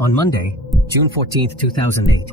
On Monday, June 14, 2008,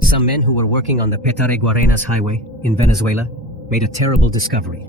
some men who were working on the Petare Guarenas highway in Venezuela made a terrible discovery.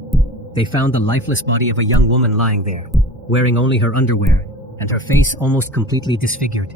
They found the lifeless body of a young woman lying there, wearing only her underwear and her face almost completely disfigured.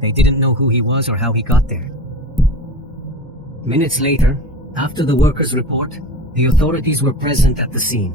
They didn't know who he was or how he got there. Minutes later, after the workers' report, the authorities were present at the scene.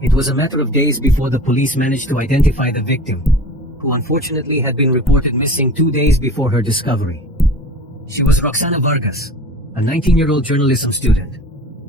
It was a matter of days before the police managed to identify the victim, who unfortunately had been reported missing 2 days before her discovery. She was Roxana Vargas, a 19-year-old journalism student,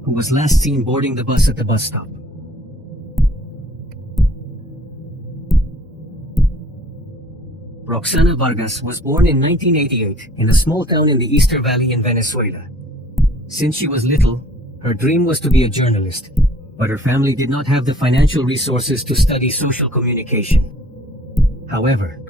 who was last seen boarding the bus at the bus stop. Roxana Vargas was born in 1988 in a small town in the Eastern Valley in Venezuela. Since she was little, her dream was to be a journalist, but her family did not have the financial resources to study social communication. However,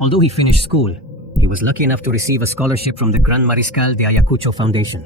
although he finished school, he was lucky enough to receive a scholarship from the Gran Mariscal de Ayacucho Foundation.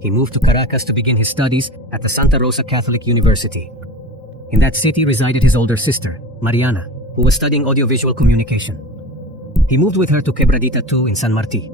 He moved to Caracas to begin his studies at the Santa Rosa Catholic University. In that city resided his older sister, Mariana, who was studying audiovisual communication. He moved with her to Quebradita II in San Martí.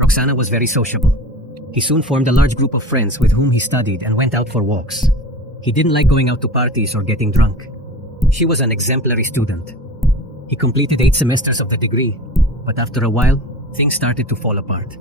Roxana was very sociable. He soon formed a large group of friends with whom he studied and went out for walks. He didn't like going out to parties or getting drunk. She was an exemplary student. He completed 8 semesters of the degree, but after a while, things started to fall apart.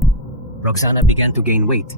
Roxana began to gain weight.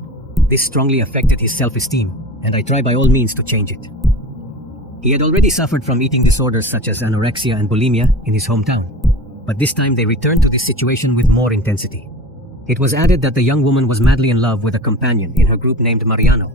This strongly affected his self-esteem, and I tried by all means to change it. He had already suffered from eating disorders such as anorexia and bulimia in his hometown, but this time they returned to this situation with more intensity. It was added that the young woman was madly in love with a companion in her group named Mariano.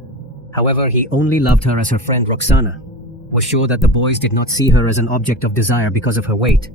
However, he only loved her as her friend Roxana, was sure that the boys did not see her as an object of desire because of her weight.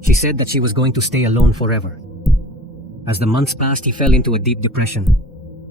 She said that she was going to stay alone forever. As the months passed, he fell into a deep depression.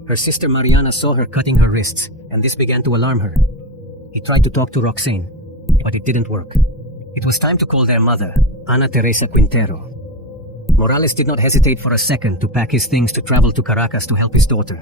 Her sister Mariana saw her cutting her wrists, and this began to alarm her. He tried to talk to Roxane, but it didn't work. It was time to call their mother, Ana Teresa Quintero. Morales did not hesitate for a second to pack his things to travel to Caracas to help his daughter.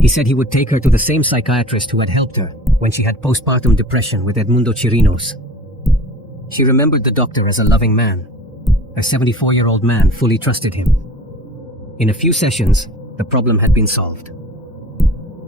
He said he would take her to the same psychiatrist who had helped her when she had postpartum depression with Edmundo Chirinos. She remembered the doctor as a loving man. A 74-year-old man fully trusted him. In a few sessions, the problem had been solved.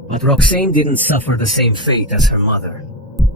But Roxane didn't suffer the same fate as her mother.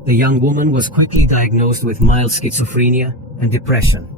The young woman was quickly diagnosed with mild schizophrenia and depression.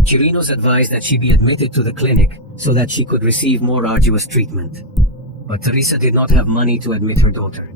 Chirinos advised that she be admitted to the clinic so that she could receive more arduous treatment. But Teresa did not have money to admit her daughter.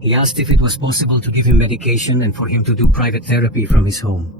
He asked if it was possible to give him medication and for him to do private therapy from his home.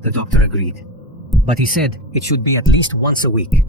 The doctor agreed, but he said it should be at least once a week.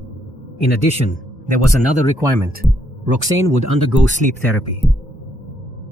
In addition, there was another requirement. Roxane would undergo sleep therapy.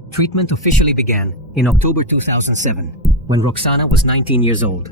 Treatment officially began in October 2007, when Roxana was 19 years old.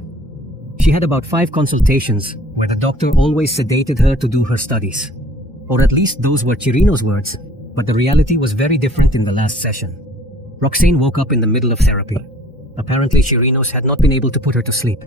She had about 5 consultations where the doctor always sedated her to do her studies. Or at least those were Chirinos' words, but the reality was very different in the last session. Roxane woke up in the middle of therapy. Apparently Chirinos had not been able to put her to sleep.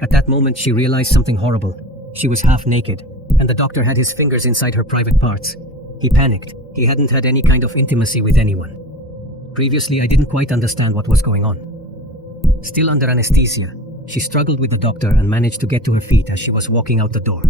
At that moment she realized something horrible. She was half naked, and the doctor had his fingers inside her private parts. He panicked. He hadn't had any kind of intimacy with anyone. Previously, I didn't quite understand what was going on. Still under anesthesia, she struggled with the doctor and managed to get to her feet as she was walking out the door.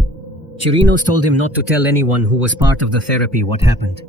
Chirinos told him not to tell anyone who was part of the therapy what happened.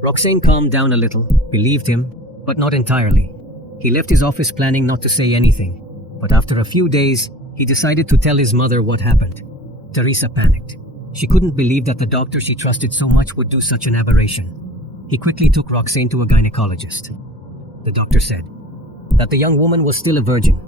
Roxane calmed down a little, believed him, but not entirely. He left his office planning not to say anything, but after a few days, he decided to tell his mother what happened. Teresa panicked. She couldn't believe that the doctor she trusted so much would do such an aberration. He quickly took Roxane to a gynecologist. The doctor said that the young woman was still a virgin,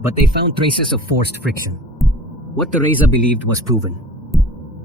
but they found traces of forced friction. What Teresa believed was proven.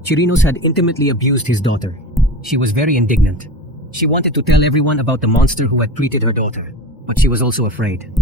Chirinos had intimately abused his daughter. She was very indignant. She wanted to tell everyone about the monster who had treated her daughter, but she was also afraid.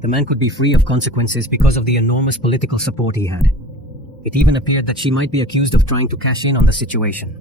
The man could be free of consequences because of the enormous political support he had. It even appeared that she might be accused of trying to cash in on the situation.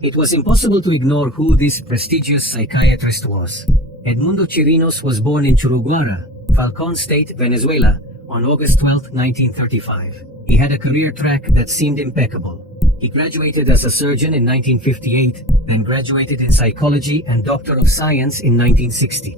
It was impossible to ignore who this prestigious psychiatrist was. Edmundo Chirinos was born in Churuguara, Falcón State, Venezuela, on August 12, 1935. He had a career track that seemed impeccable. He graduated as a surgeon in 1958, then graduated in psychology and Doctor of Science in 1960.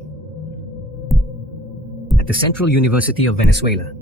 At the Central University of Venezuela,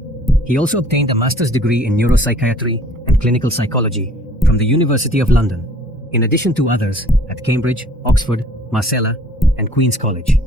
He also obtained a master's degree in neuropsychiatry and clinical psychology from the University of London, in addition to others at Cambridge, Oxford, Marcella, and Queen's College.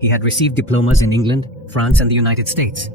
He had received diplomas in England, France, and the United States.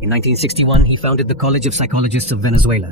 In 1961, he founded the College of Psychologists of Venezuela.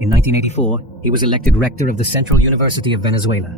In 1984, he was elected rector of the Central University of Venezuela.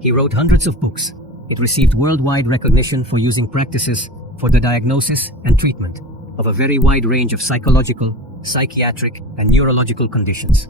He wrote hundreds of books. It received worldwide recognition for using practices for the diagnosis and treatment of a very wide range of psychological, psychiatric, and neurological conditions.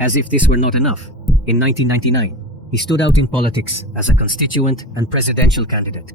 As if this were not enough, in 1999, he stood out in politics as a constituent and presidential candidate.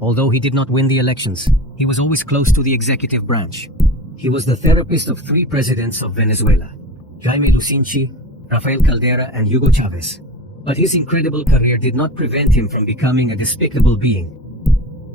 Although he did not win the elections, he was always close to the executive branch. He was the therapist of 3 presidents of Venezuela: Jaime Lucinchi, Rafael Caldera, and Hugo Chavez. But his incredible career did not prevent him from becoming a despicable being.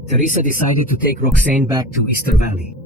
Teresa decided to take Roxane back to Easter Valley.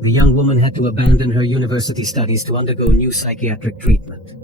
The young woman had to abandon her university studies to undergo new psychiatric treatment.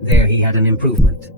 There he had an improvement.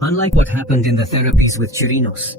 Unlike what happened in the therapies with Chirinos,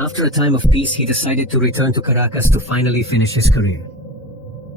after a time of peace he decided to return to Caracas to finally finish his career.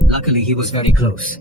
Luckily he was very close.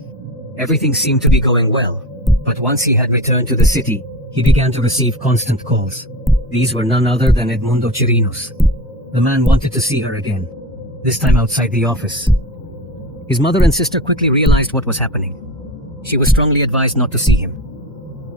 Everything seemed to be going well, but once he had returned to the city, he began to receive constant calls. These were none other than Edmundo Chirinos. The man wanted to see her again, this time outside the office. His mother and sister quickly realized what was happening. She was strongly advised not to see him.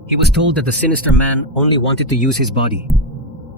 He was told that the sinister man only wanted to use his body.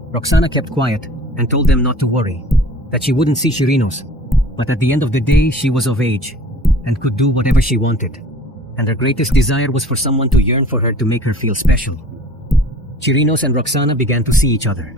Roxana kept quiet and told them not to worry, that she wouldn't see Chirinos, but at the end of the day she was of age and could do whatever she wanted. And her greatest desire was for someone to yearn for her to make her feel special. Chirinos and Roxana began to see each other,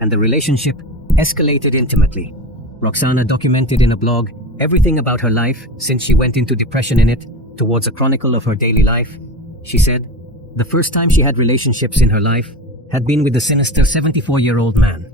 and the relationship escalated intimately. Roxana documented in a blog everything about her life since she went into depression in it, towards a chronicle of her daily life. She said, the first time she had relationships in her life had been with the sinister 74-year-old man.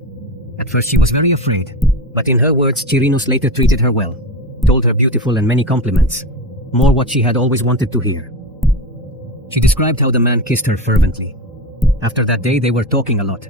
At first she was very afraid, but in her words, Chirinos later treated her well, told her beautiful and many compliments. More what she had always wanted to hear. She described how the man kissed her fervently. After that day, they were talking a lot.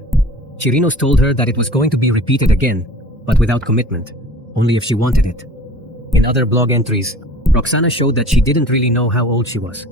Chirinos told her that it was going to be repeated again, but without commitment, only if she wanted it. In other blog entries, Roxana showed that she didn't really know how old she was.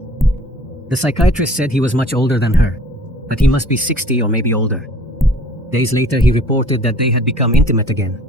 The psychiatrist said he was much older than her, but he must be 60 or maybe older. Days later, he reported that they had become intimate again.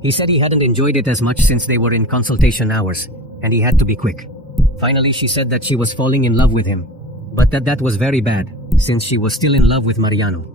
He said he hadn't enjoyed it as much since they were in consultation hours, and he had to be quick. Finally, she said that she was falling in love with him, but that was very bad, since she was still in love with Mariano.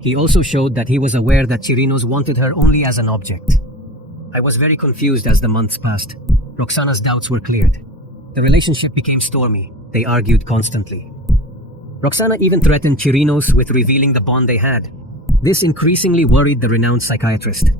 He also showed that he was aware that Chirinos wanted her only as an object. I was very confused as the months passed. Roxana's doubts were cleared. The relationship became stormy. They argued constantly. Roxana even threatened Chirinos with revealing the bond they had. This increasingly worried the renowned psychiatrist.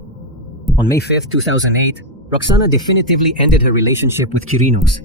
On May 5, 2008, Roxana definitively ended her relationship with Chirinos.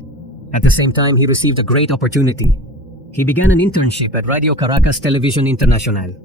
At the same time, he received a great opportunity. He began an internship at Radio Caracas Television Internacional.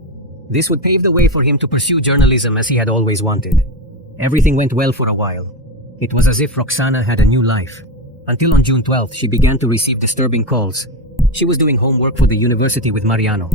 This would pave the way for him to pursue journalism as he had always wanted. Everything went well for a while. It was as if Roxana had a new life. Until on June 12th, she began to receive disturbing calls. She was doing homework for the university with Mariano.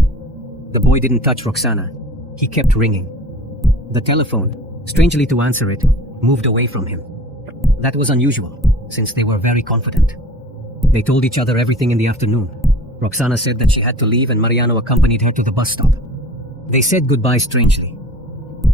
The boy didn't touch Roxana. He kept ringing. The telephone, strangely to answer it, moved away from him. That was unusual, since they were very confident. They told each other everything in the afternoon. Roxana said that she had to leave and Mariano accompanied her to the bus stop. They said goodbye strangely.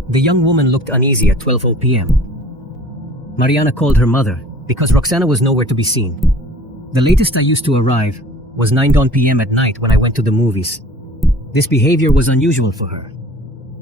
The young woman looked uneasy at 12:00 p.m. Mariana called her mother because Roxana was nowhere to be seen. The latest I used to arrive was 9:00 p.m. at night when I went to the movies. This behavior was unusual for her.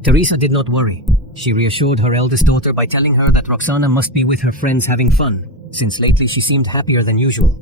Teresa did not worry. She reassured her eldest daughter by telling her that Roxana must be with her friends having fun, since lately she seemed happier than usual.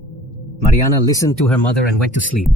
Mariana listened to her mother and went to sleep.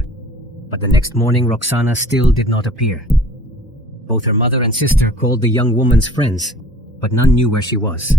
But the next morning, Roxana still did not appear. Both her mother and sister called the young woman's friends, but none knew where she was.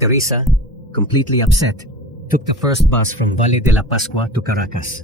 Teresa, completely upset, took the first bus from Valle de la Pascua to Caracas.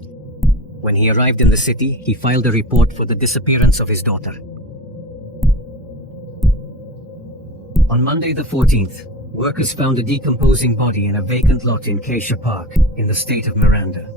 When he arrived in the city, he filed a report for the disappearance of his daughter. On Monday the 14th, workers found a decomposing body in a vacant lot in Keisha Park, in the state of Miranda.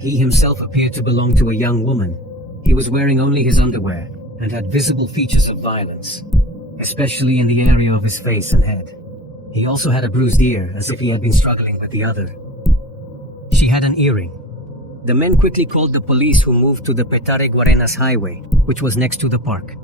He himself appeared to belong to a young woman. He was wearing only his underwear and had visible features of violence, especially in the area of his face and head. He also had a bruised ear, as if he had been struggling with the other. She had an earring. The men quickly called the police, who moved to the Petare Guarenas highway, which was next to the park.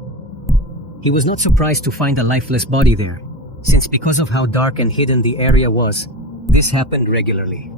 He was not surprised to find a lifeless body there, since because of how dark and hidden the area was, this happened regularly.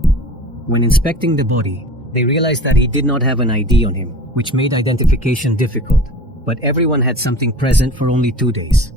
When inspecting the body, they realized that he did not have an ID on him, which made identification difficult, but everyone had something present for only 2 days.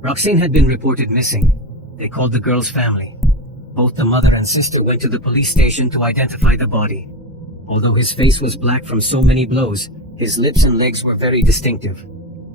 Roxane had been reported missing. They called the girl's family. Both the mother and sister went to the police station to identify the body. Although his face was black from so many blows, his lips and legs were very distinctive.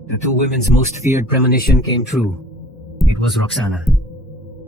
The two women's most feared premonition came true. It was Roxana.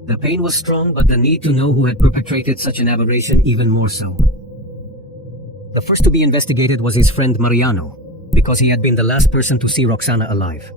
The pain was strong, but the need to know who had perpetrated such an aberration even more so. The first to be investigated was his friend Mariano, because he had been the last person to see Roxana alive.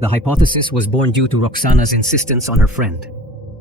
The hypothesis was born due to Roxana's insistence on her friend.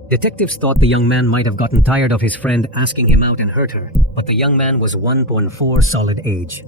Detectives thought the young man might have gotten tired of his friend asking him out and hurt her, but the young man was 1.4 solid age.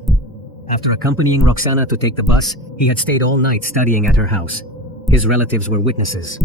After accompanying Roxana to take the bus, he had stayed all night studying at her house. His relatives were witnesses.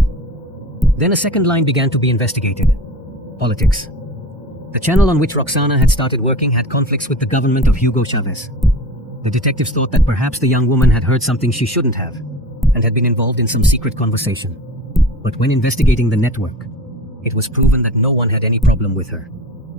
Then a second line began to be investigated. Politics. The channel on which Roxana had started working had conflicts with the government of Hugo Chavez. The detectives thought that perhaps the young woman had heard something she shouldn't have, and had been involved in some secret conversation. But when investigating the network, it was proven that no one had any problem with her.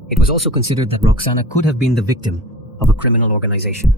It was also considered that Roxana could have been the victim of a criminal organization,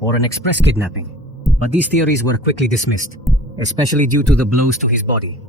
or an express kidnapping. But these theories were quickly dismissed, especially due to the blows to his body.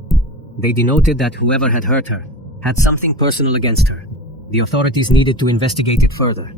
They denoted that whoever had hurt her had something personal against her. The authorities needed to investigate it further.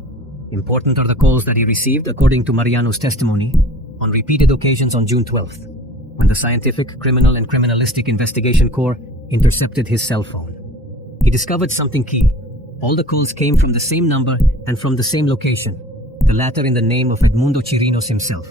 Important are the calls that he received, according to Mariano's testimony, on repeated occasions on June 12th, when the Scientific, Criminal and Criminalistic Investigation Corps intercepted his cell phone. He discovered something key. All the calls came from the same number and from the same location, the latter in the name of Edmundo Chirinos himself.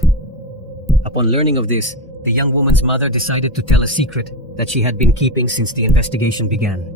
Upon learning of this, the young woman's mother decided to tell a secret that she had been keeping since the investigation began.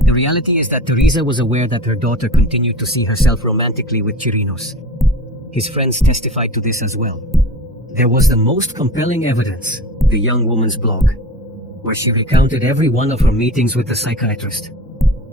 The reality is that Teresa was aware that her daughter continued to see herself romantically with Chirinos. His friends testified to this as well. There was the most compelling evidence, the young woman's blog, where she recounted every one of her meetings with the psychiatrist.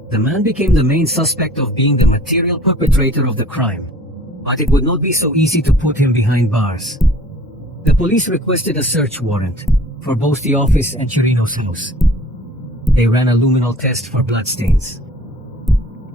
The man became the main suspect of being the material perpetrator of the crime, but it would not be so easy to put him behind bars. The police requested a search warrant for both the office and Chirinos' house. They ran a luminol test for bloodstains,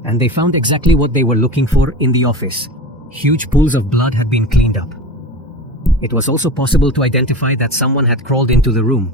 and they found exactly what they were looking for in the office. Huge pools of blood had been cleaned up. It was also possible to identify that someone had crawled into the room.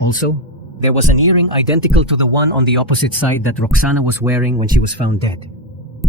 Also, there was an earring identical to the one on the opposite side that Roxana was wearing when she was found dead.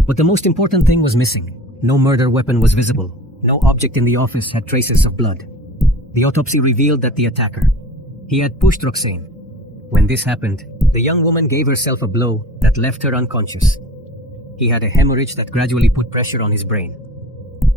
But the most important thing was missing. No murder weapon was visible. No object in the office had traces of blood. The autopsy revealed that the attacker, he had pushed Roxane. When this happened, the young woman gave herself a blow that left her unconscious. He had a hemorrhage that gradually put pressure on his brain.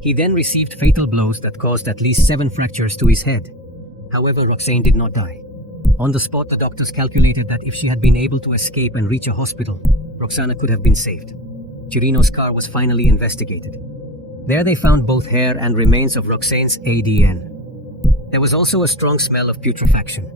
He then received fatal blows that caused at least 7 fractures to his head. However, Roxane did not die. On the spot, the doctors calculated that if she had been able to escape and reach a hospital, Roxana could have been saved. Chirinos' car was finally investigated. There they found both hair and remains of Roxane's ADN. There was also a strong smell of putrefaction.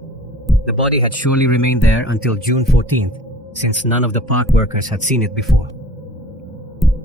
The body had surely remained there until June 14th, since none of the park workers had seen it before.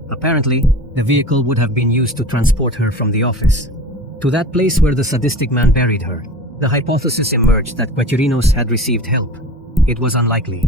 Apparently, the vehicle would have been used to transport her from the office to that place where the sadistic man buried her. The hypothesis emerged that Chirinos had received help. It was unlikely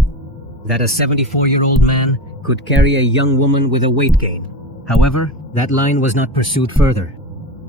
that a 74-year-old man could carry a young woman with a weight gain. However, that line was not pursued further.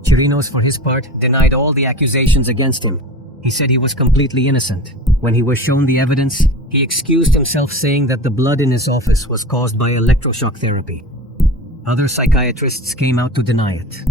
Chirinos, for his part, denied all the accusations against him. He said he was completely innocent. When he was shown the evidence, he excused himself, saying that the blood in his office was caused by electroshock therapy. Other psychiatrists came out to deny it.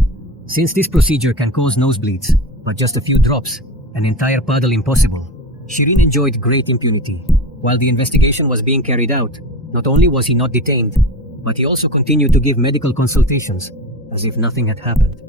Since this procedure can cause nosebleeds, but just a few drops, an entire puddle impossible, Chirin enjoyed great impunity. While the investigation was being carried out, not only was he not detained, but he also continued to give medical consultations, as if nothing had happened.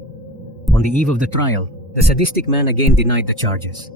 On the eve of the trial, the sadistic man again denied the charges.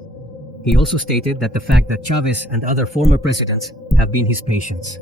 He also stated that the fact that Chavez and other former presidents have been his patients.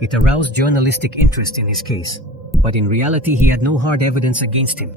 It aroused journalistic interest in his case, but in reality he had no hard evidence against him.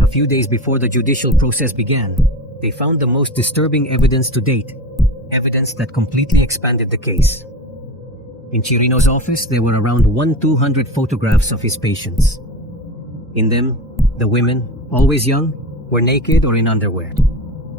A few days before the judicial process began, they found the most disturbing evidence to date, evidence that completely expanded the case. In Chirinos' office, there were around 200 photographs of his patients. In them, the women, always young, were naked or in underwear.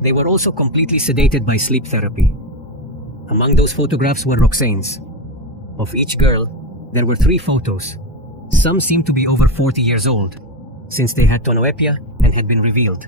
They were also completely sedated by sleep therapy. Among those photographs were Roxane's. Of each girl, there were 3 photos. Some seemed to be over 40 years old, since they had tonoepia and had been revealed.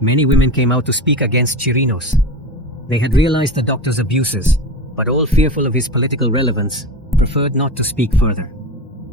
Many women came out to speak against Chirinos. They had realized the doctor's abuses, but all fearful of his political relevance, preferred not to speak further.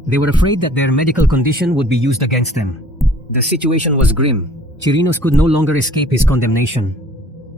They were afraid that their medical condition would be used against them. The situation was grim. Chirinos could no longer escape his condemnation.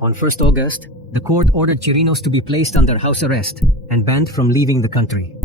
On 1st August, the court ordered Chirinos to be placed under house arrest and banned from leaving the country.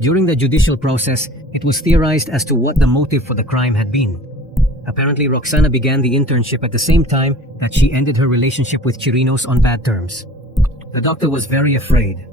During the judicial process, it was theorized as to what the motive for the crime had been. Apparently, Roxana began the internship at the same time that she ended her relationship with Chirinos on bad terms. The doctor was very afraid.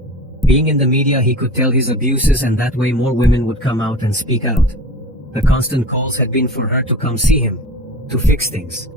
Being in the media, he could tell his abuses, and that way more women would come out and speak out. The constant calls had been for her to come see him, to fix things.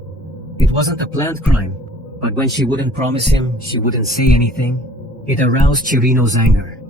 It wasn't a planned crime, but when she wouldn't promise him, she wouldn't say anything, it aroused Chirinos' anger.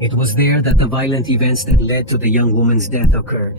It was there that the violent events that led to the young woman's death occurred.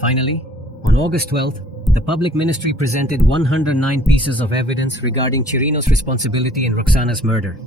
Finally, on August 12th, the public ministry presented 109 pieces of evidence regarding Chirinos' responsibility in Roxana's murder.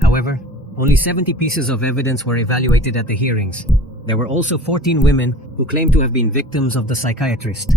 However, only 70 pieces of evidence were evaluated at the hearings. There were also 14 women who claimed to have been victims of the psychiatrist.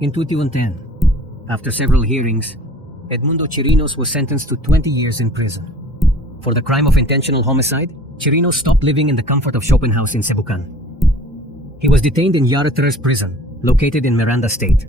In 2010, after several hearings, Edmundo Chirinos was sentenced to 20 years in prison. For the crime of intentional homicide, Chirinos stopped living in the comfort of Chopin House in Cebucan. He was detained in Yaratres prison, located in Miranda State.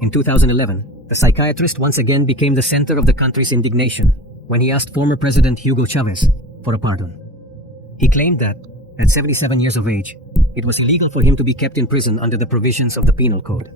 In 2011, the psychiatrist once again became the center of the country's indignation when he asked former President Hugo Chavez for a pardon. He claimed that, at 77 years of age, it was illegal for him to be kept in prison under the provisions of the Penal Code.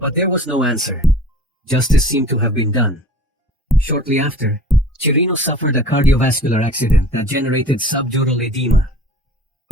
But there was no answer. Justice seemed to have been done. Shortly after, Chirinos suffered a cardiovascular accident that generated subdural edema.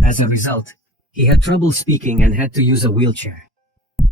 As a result, he had trouble speaking and had to use a wheelchair.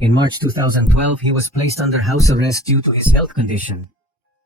In March 2012, he was placed under house arrest due to his health condition.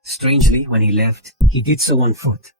Strangely, when he left, he did so on foot.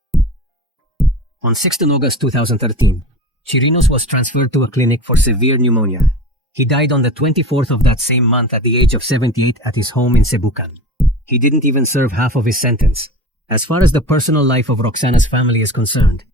On 16 August 2013, Chirinos was transferred to a clinic for severe pneumonia. He died on the 24th of that same month at the age of 78 at his home in Cebucan. He didn't even serve half of his sentence. As far as the personal life of Roxana's family is concerned,